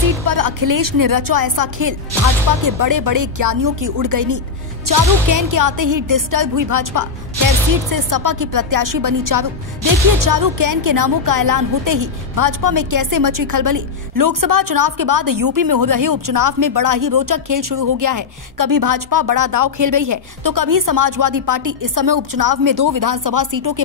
Seat पर अखिलेश ने रचा ऐसा खेल, भाजपा के बड़े बड़े ज्ञानियों की उड़ गई नींद। चारू कैन के आते ही डिस्टर्ब हुई भाजपा, खैर सीट से सपा की प्रत्याशी बनी चारू। देखिए चारू कैन के नामों का ऐलान होते ही भाजपा में कैसे मची खलबली। लोकसभा चुनाव के बाद यूपी में हो रहे उपचुनाव में बड़ा ही रोचक खेल शुरू हो गया है। कभी भाजपा बड़ा दांव खेल रही है तो कभी समाजवादी पार्टी। इस समय उपचुनाव में 2 विधानसभा सीटों के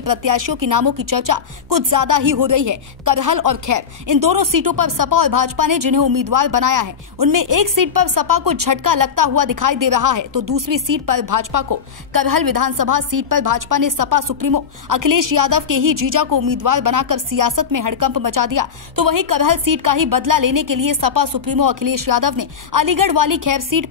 प्रत्याशियों के नामों की चर्चा कुछ ज्यादा ही हो रही है, करहल और खैर। इन दोनों सीटों पर सपा और भाजपा ने जिन्हें उम्मीदवार बनाया है उनमें एक सीट पर सपा को झटका लगता हुआ दिखाई दे रहा है तो दूसरी सीट पर भाजपा को। करहल विधानसभा सीट पर भाजपा ने सपा सुप्रीमो अखिलेश यादव के ही जीजा को उम्मीदवार बनाकर सियासत में हड़कंप मचा दिया, तो वहीं करहल सीट का ही बदला लेने के लिए सपा सुप्रीमो अखिलेश यादव ने अलीगढ़ वाली खैर सीट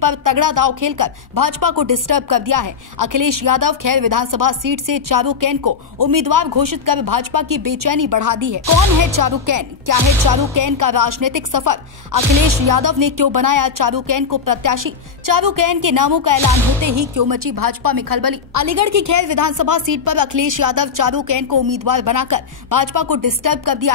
पर तगड़ा दांव खेलकर भाजपा को डिस्टर्ब कर दिया है। अखिलेश यादव खैर विधानसभा सीट से चारू कैन को उम्मीदवार घोषित कर भाजपा की बेचैनी बढ़ा दी है। कौन है चारू कैन, क्या है चारू कैन का राजनीतिक सफर, अखिलेश यादव ने क्यों बनाया चारू कैन को प्रत्याशी, चारू कैन के नामों का ऐलान होते ही क्यों मची भाजपा में खलबली। अलीगढ़ की खैर विधानसभा सीट पर अखिलेश यादव चारू कैन को उम्मीदवार बनाकर भाजपा को डिस्टर्ब कर दिया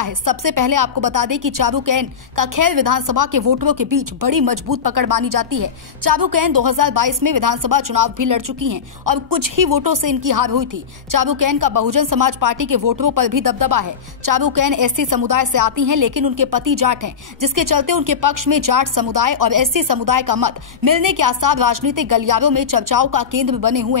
है। सबसे पहले आपको बता दें कि चारू कैन का खैर विधानसभा के वोटरों के बीच बड़ी मजबूत पकड़ मानी जाती है। चारू कैन 2022 में विधानसभा चुनाव भी लड़ चुकी हैं और कुछ ही वोटों से इनकी हार हुई थी। चारू कैन का बहुजन समाज पार्टी के वोटरों पर भी दबदबा है। चारू कैन एससी समुदाय से आती हैं लेकिन उनके पति जाट हैं, जिसके चलते उनके पक्ष में जाट समुदाय और एससी समुदाय का मत मिलने के आसार राजनीतिक गलियारों में चर्चाओं का केंद्र बने हुए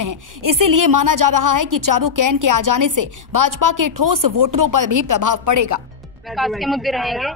हैं। इसीलिए माना जा रहा है कि चारू कैन के आ जाने से भाजपा के ठोस वोटरों पर भी प्रभाव पड़ेगा। विकास के मुद्दे रहेंगे।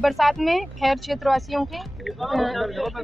बरसात में खैर क्षेत्रवासियों के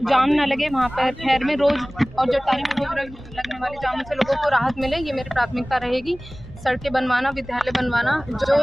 जाम न लगे, वहाँ पर खैर में रोज और जटाई में रोज लगने वाले जामों से लोगों को राहत मिले, ये मेरी प्राथमिकता रहेगी। सड़कें बनवाना, विद्यालय बनवाना जो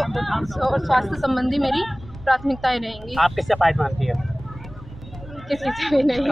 और स्वास्थ्य संबंधी मेरी प्राथमिकताएं रहेंगी। आप किससे फाइट मारती है? किसी से भी नहीं।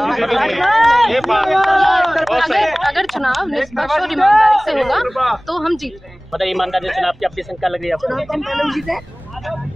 अगर चुनाव निष्पक्ष और ईमानदारी से होगा तो हम जीत रहे हैं। मतलब ईमानदारी चुनाव की अपनी शंका लग रही है आपको?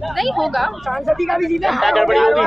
नहीं होगा, सांसदी का भी जीते गड़बड़ी होगी।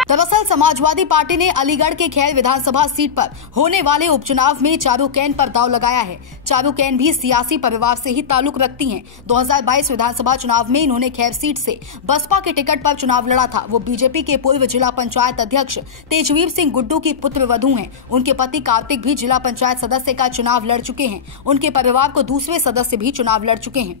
दरअसल समाजवादी पार्टी ने अलीगढ़ के खैर विधानसभा सीट पर होने वाले उपचुनाव में चारू कैन पर दांव लगाया है। चारू कैन भी सियासी परिवार से ही ताल्लुक रखती हैं। 2022 विधानसभा चुनाव में इन्होंने खैर सीट से बसपा के टिकट पर चुनाव लड़ा था। वो बीजेपी के पूर्व जिला पंचायत अध्यक्ष तेजवीर सिंह गुड्डू की पुत्र वधू हैं। उनके पति कार्तिक भी जिला पंचायत सदस्य का चुनाव लड़ चुके हैं। उनके परिवार को दूसरे सदस्य भी चुनाव लड़ चुके हैं।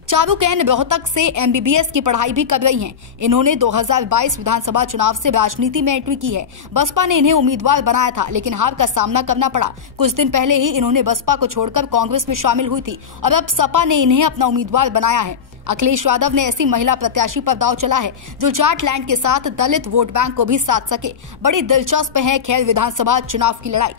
चारू कैन रोहतक से MBBS की पढ़ाई भी कर रही हैं। इन्होंने 2022 विधानसभा चुनाव से राजनीति में एंट्री की है। बसपा ने इन्हें उम्मीदवार बनाया था लेकिन हार का सामना करना पड़ा। कुछ दिन पहले ही इन्होंने बसपा को छोड़कर कांग्रेस में शामिल हुई थी और अब सपा ने इन्हें अपना उम्मीदवार बनाया है। अखिलेश यादव ने ऐसी महिला प्रत्याशी पर दांव चला है जो जाट लैंड के साथ दलित वोट बैंक को भी साध सके। बड़ी दिलचस्प है खैर विधानसभा चुनाव की लड़ाई।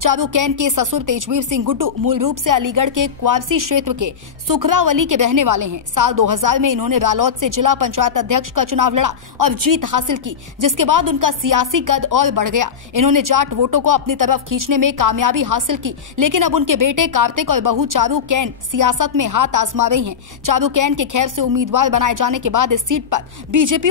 चारू कैन के ससुर तेजवीर सिंह गुड्डू मूल रूप से अलीगढ़ के क्वारसी क्षेत्र के सुखरावली के रहने वाले हैं। साल 2000 में इन्होंने रालौद से जिला पंचायत अध्यक्ष का चुनाव लड़ा और जीत हासिल की, जिसके बाद उनका सियासी कद और बढ़ गया। इन्होंने जाट वोटों को अपनी तरफ खींचने में कामयाबी हासिल की, लेकिन अब उनके बेटे कार्तिक और बहू चारू कैन सियासत में हाथ आजमा रही हैं। चारू कैन के खैर से उम्मीदवार बनाए जाने के बाद इस सीट पर बीजेपी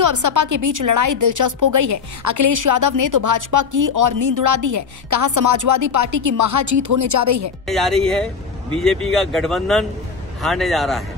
और सपा के बीच लड़ाई दिलचस्प हो गई है। अखिलेश यादव ने तो भाजपा की और नींद उड़ा दी है। कहा समाजवादी पार्टी की महाजीत होने जा रही है। बीजेपी का गठबंधन हारने जा रहा है,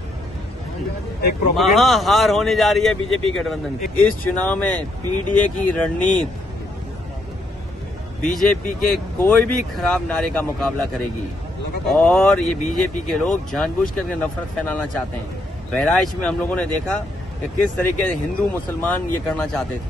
एक महाहार होने जा रही है बीजेपी गठबंधन की। इस चुनाव में पीडीए की रणनीति बीजेपी के कोई भी खराब नारे का मुकाबला करेगी और ये बीजेपी के लोग जानबूझ करके नफरत फैलाना चाहते हैं। बहराइच में हम लोगों ने देखा कि किस तरीके से हिंदू मुसलमान ये करना चाहते थे,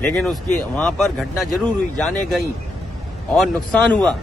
लेकिन उसकी वहां पर घटना जरूर हुई, जाने गई और नुकसान हुआ।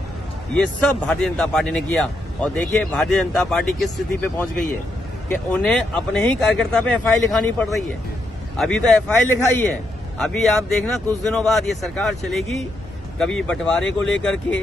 ये सब भारतीय जनता पार्टी ने किया और देखिए भारतीय जनता पार्टी किस स्थिति पे पहुंच गई है कि उन्हें अपने ही कार्यकर्ता पे FIR लिखानी पड़ रही है। अभी तो FIR लिखाई है, अभी आप देखना कुछ दिनों बाद ये सरकार चलेगी, कभी बंटवारे को लेकर के,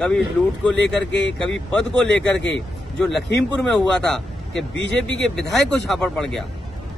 कभी लूट को लेकर के, कभी पद को लेकर के। जो लखीमपुर में हुआ था कि बीजेपी के विधायक को छापड़ पड़ गया,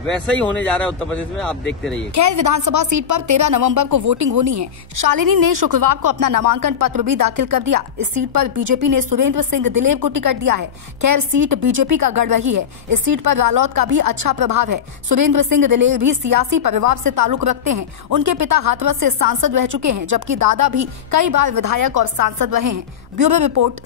वैसा ही होने जा रहा है उत्तर प्रदेश में, आप देखते रहिए। खैर विधानसभा सीट पर 13 नवंबर को वोटिंग होनी है। शालिनी ने शुक्रवार को अपना नामांकन पत्र भी दाखिल कर दिया। इस सीट पर बीजेपी ने सुरेंद्र सिंह दिलेर को टिकट दिया है। खैर सीट बीजेपी का गढ़ रही है। इस सीट पर रालौद का भी अच्छा प्रभाव है। सुरेंद्र सिंह दिलेर भी सियासी परिवार से ताल्लुक रखते हैं। उनके पिता हाथरस से सांसद रह चुके हैं, जबकि दादा भी कई बार विधायक और सांसद रहे हैं। Bureau report,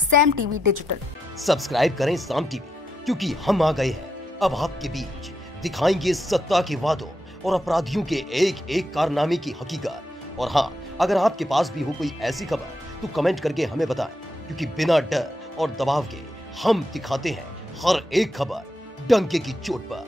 Sam TV digital. Subscribe करें साम टीवी, क्योंकि हम आ गए हैं अब आपके बीच दिखाएंगे सत्ता के वादों और अपराधियों के एक एक कारनामे की हकीकत। और हाँ, अगर आपके पास भी हो कोई ऐसी खबर तो कमेंट करके हमें बताएं, क्योंकि बिना डर और दबाव के हम दिखाते हैं हर एक खबर डंके की चोट पर।